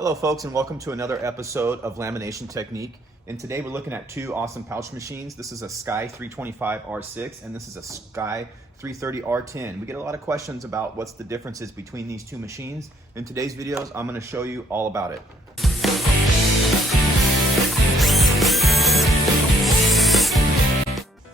Hello folks, and welcome to another episode of Lamination Technique. And today we're looking at two awesome pouch machines. This is a Sky 325 R6 and this is a Sky 330 R10. We get a lot of questions about what's the differences between these two machines. In today's videos, I'm going to show you all about it.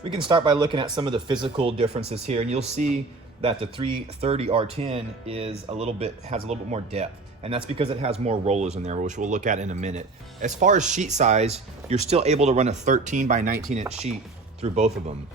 We can start by looking at some of the physical differences here, and you'll see that the 330 R10 has a little bit more depth. And that's because it has more rollers in there, which we'll look at in a minute. As far as sheet size, you're still able to run a 13 by 19 inch sheet through both of them.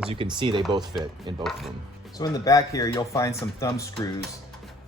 As you can see, they both fit in both of them. So in the back here, you'll find some thumb screws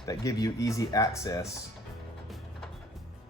that give you easy access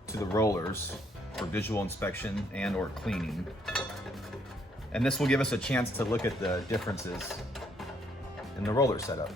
to the rollers for visual inspection and or cleaning. And this will give us a chance to look at the differences in the roller setup.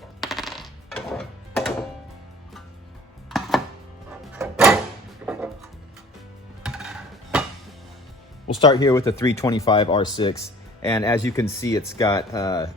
We'll start here with the 325 R6, and as you can see, it's got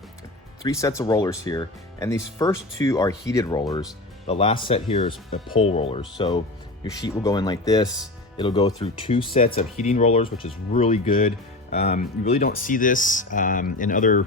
three sets of rollers here, and these first two are heated rollers. The last set here is the pull rollers. So your sheet will go in like this. It'll go through two sets of heating rollers, which is really good. You really don't see this in other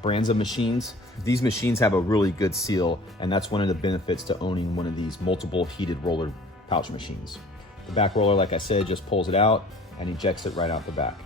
brands of machines. These machines have a really good seal, and that's one of the benefits to owning one of these multiple heated roller pouch machines. The back roller, like I said, just pulls it out and ejects it right out the back.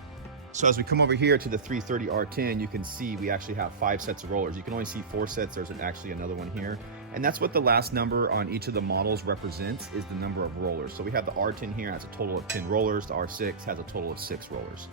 So as we come over here to the 330 R10, you can see we actually have 5 sets of rollers. You can only see 4 sets. There's actually another one here. And that's what the last number on each of the models represents, is the number of rollers. So we have the R10 here has a total of 10 rollers. The R6 has a total of 6 rollers.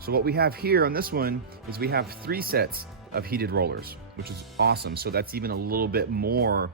So what we have here on this one is we have 3 sets of heated rollers, which is awesome. So that's even a little bit more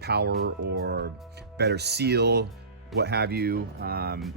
power or better seal, what have you.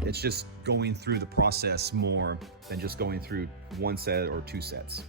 It's just going through the process more than just going through 1 set or 2 sets.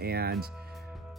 And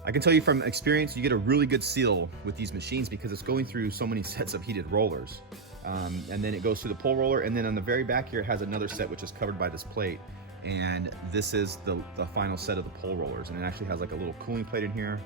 I can tell you from experience, you get a really good seal with these machines because it's going through so many sets of heated rollers. And then it goes through the pull roller, and then on the very back here it has another set which is covered by this plate. And this is the final set of the pull rollers, and it actually has like a little cooling plate in here.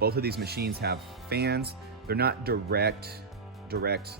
Both of these machines have fans. They're not direct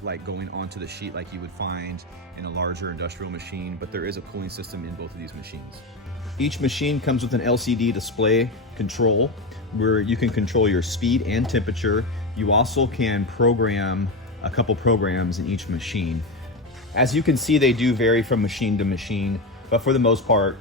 like going onto the sheet like you would find in a larger industrial machine, but there is a cooling system in both of these machines. Each machine comes with an LCD display control where you can control your speed and temperature. You also can program a couple programs in each machine. As you can see, they do vary from machine to machine, but for the most part,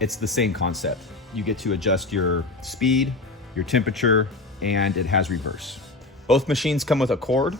it's the same concept. You get to adjust your speed, your temperature, and it has reverse. Both machines come with a cord,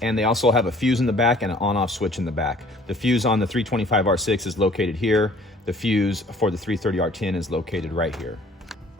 and they also have a fuse in the back and an on-off switch in the back. The fuse on the 325 R6 is located here. The fuse for the 330 R10 is located right here.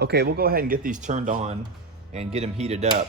Okay, we'll go ahead and get these turned on and get them heated up.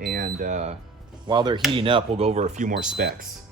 And while they're heating up, we'll go over a few more specs.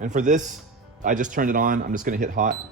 And for this, I just turned it on. I'm just gonna hit hot,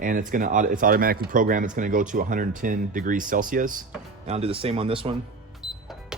and it's automatically programmed. It's gonna go to 110 degrees Celsius. And I'll do the same on this one.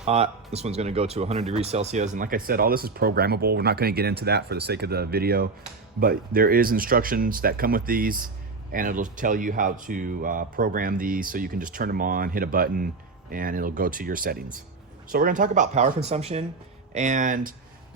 Hot. This one's going to go to 100 degrees Celsius, and like I said, all this is programmable. We're not going to get into that for the sake of the video, but there is instructions that come with these, and it'll tell you how to program these, so you can just turn them on, hit a button, and it'll go to your settings. So we're going to talk about power consumption, and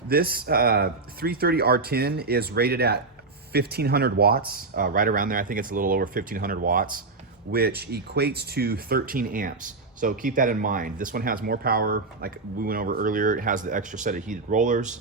this 330 R10 is rated at 1500 watts, right around there. I think it's a little over 1500 watts, which equates to 13 amps. So keep that in mind. This one has more power, like we went over earlier. It has the extra set of heated rollers,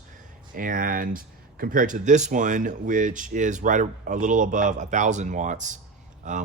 and compared to this one, which is right a little above 1000 watts,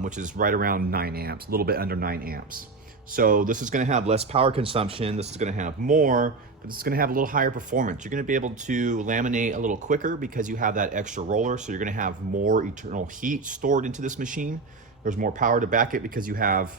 which is right around 9 amps, a little bit under 9 amps. So this is going to have less power consumption. This is going to have more, but this is going to have a little higher performance. You're going to be able to laminate a little quicker because you have that extra roller. So you're going to have more internal heat stored into this machine. There's more power to back it because you have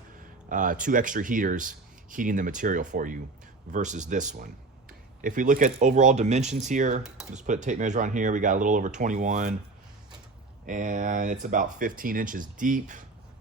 2 extra heaters heating the material for you versus this one. If we look at overall dimensions here, just put a tape measure on here. We got a little over 21, and it's about 15 inches deep.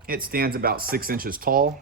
It stands about 6 inches tall,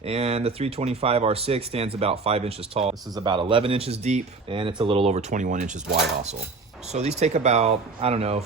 and the 325 R6 stands about 5 inches tall. This is about 11 inches deep, and it's a little over 21 inches wide also. So these take about, I don't know,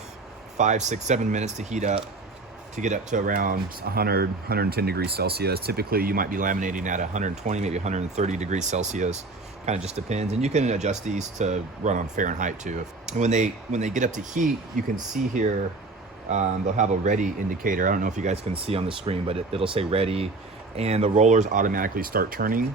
5, 6, 7 minutes to heat up, to get up to around 100, 110 degrees Celsius. Typically, you might be laminating at 120, maybe 130 degrees Celsius. Kind of just depends. And you can adjust these to run on Fahrenheit too. When they get up to heat, you can see here, they'll have a ready indicator. I don't know if you guys can see on the screen, but it'll say ready, and the rollers automatically start turning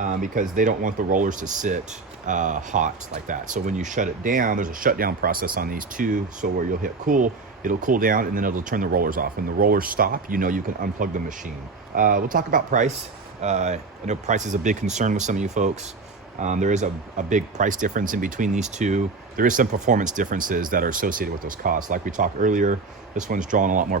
because they don't want the rollers to sit hot like that. So when you shut it down, there's a shutdown process on these too. So where you'll hit cool, it'll cool down, and then it'll turn the rollers off. When the rollers stop, you know you can unplug the machine. We'll talk about price. I know price is a big concern with some of you folks. There is a big price difference in between these two. There is some performance differences that are associated with those costs. Like we talked earlier, this one's drawing a lot more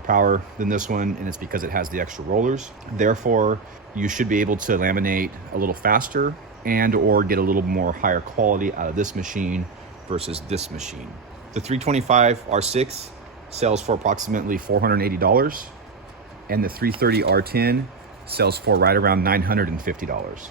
power than this one, and it's because it has the extra rollers. Therefore, you should be able to laminate a little faster and or get a little more higher quality out of this machine versus this machine. The 325 R6 sells for approximately $480, and the 330 R10 sells for right around $950.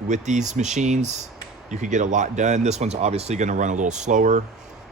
With these machines, you could get a lot done. This one's obviously going to run a little slower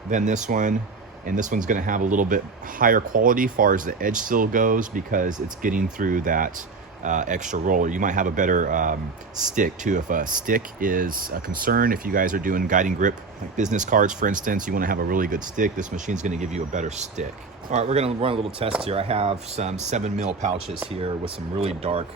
than this one, and this one's going to have a little bit higher quality as far as the edge seal goes because it's getting through that extra roller. You might have a better stick too. If a stick is a concern, if you guys are doing guiding grip, like business cards for instance, you want to have a really good stick, this machine's going to give you a better stick. All right, we're going to run a little test here. I have some 7mm pouches here with some really dark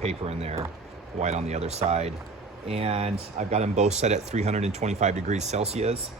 paper in there, white on the other side, and I've got them both set at 325 degrees Celsius.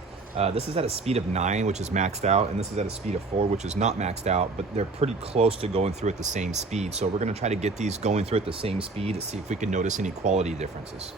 This is at a speed of 9, which is maxed out, and this is at a speed of 4, which is not maxed out, but they're pretty close to going through at the same speed. So we're going to try to get these going through at the same speed to see if we can notice any quality differences.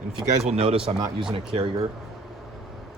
And if you guys will notice, I'm not using a carrier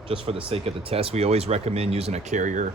just for the sake of the test. We always recommend using a carrier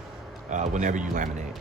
whenever you laminate.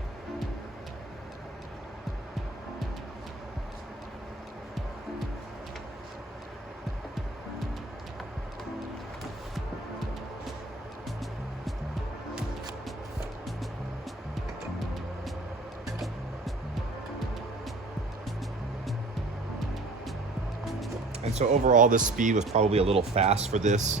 And so overall, this speed was probably a little fast for this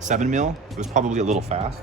7mm. It was probably a little fast.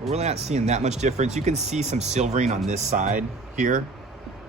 We're really not seeing that much difference. You can see some silvering on this side here,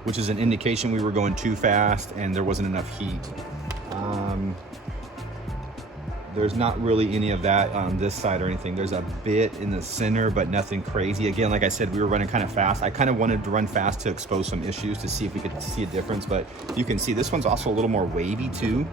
which is an indication we were going too fast and there wasn't enough heat. There's not really any of that on this side or anything. There's a bit in the center, but nothing crazy. Again, like I said, we were running kind of fast. I kind of wanted to run fast to expose some issues to see if we could see a difference, but you can see this one's also a little more wavy too.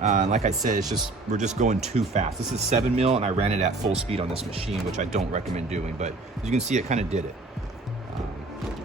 Like I said, we're just going too fast. This is 7mm and I ran it at full speed on this machine, which I don't recommend doing, but as you can see, it kind of did it.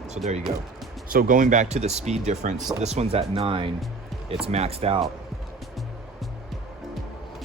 So there you go. So going back to the speed difference, this one's at 9, it's maxed out.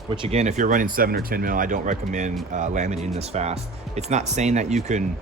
Which again, if you're running 7 or 10mm, I don't recommend laminating this fast. It's not saying that you can,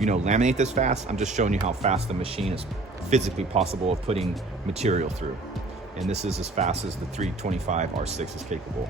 laminate this fast. I'm just showing you how fast the machine is physically possible of putting material through. And this is as fast as the 325 R6 is capable.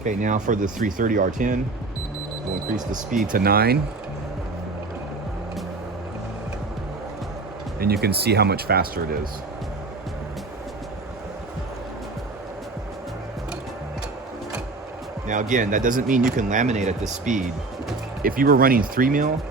Okay, now for the 330 R10, we'll increase the speed to 9. And you can see how much faster it is. Now again, that doesn't mean you can laminate at this speed. If you were running 3mm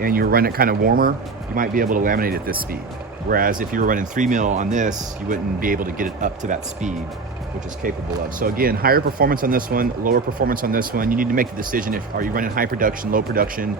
and you run it kind of warmer, you might be able to laminate at this speed. Whereas if you were running 3mm on this, you wouldn't be able to get it up to that speed, which is capable of. So again, higher performance on this one, lower performance on this one. You need to make the decision are you running high production, low production.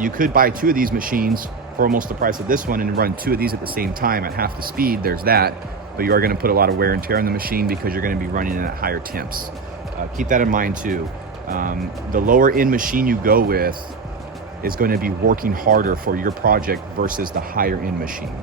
You could buy 2 of these machines for almost the price of this one and run 2 of these at the same time at half the speed. There's that, but you are going to put a lot of wear and tear on the machine because you're going to be running it at higher temps. Keep that in mind too. The lower end machine you go with is going to be working harder for your project versus the higher end machine,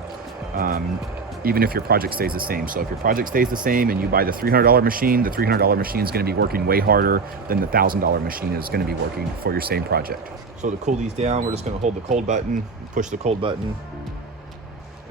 even if your project stays the same. So if your project stays the same and you buy the $300 machine, the $300 machine is going to be working way harder than the $1,000 machine is going to be working for your same project. So to cool these down, we're just going to hold the cold button, push the cold button.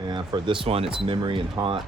And for this one, it's memory and hot.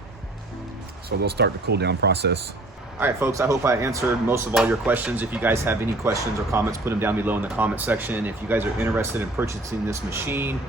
So they'll start the cool down process. All right, folks, I hope I answered most of all your questions. If you guys have any questions or comments, put them down below in the comment section. If you guys are interested in purchasing this machine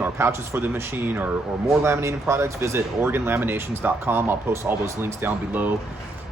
or pouches for the machine or more laminating products, visit OregonLaminations.com. I'll post all those links down below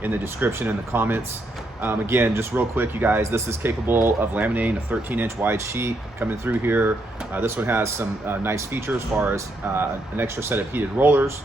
in the description and the comments. Again, just real quick, you guys, this is capable of laminating a 13-inch wide sheet coming through here. This one has some nice features as far as an extra set of heated rollers.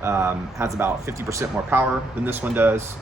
Has about 50% more power than this one does.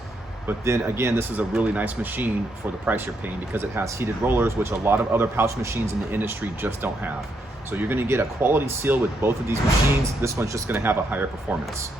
But then again, this is a really nice machine for the price you're paying because it has heated rollers, which a lot of other pouch machines in the industry just don't have. So you're gonna get a quality seal with both of these machines. This one's just gonna have a higher performance.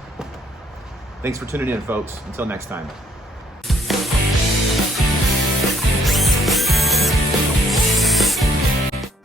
Thanks for tuning in, folks. Until next time.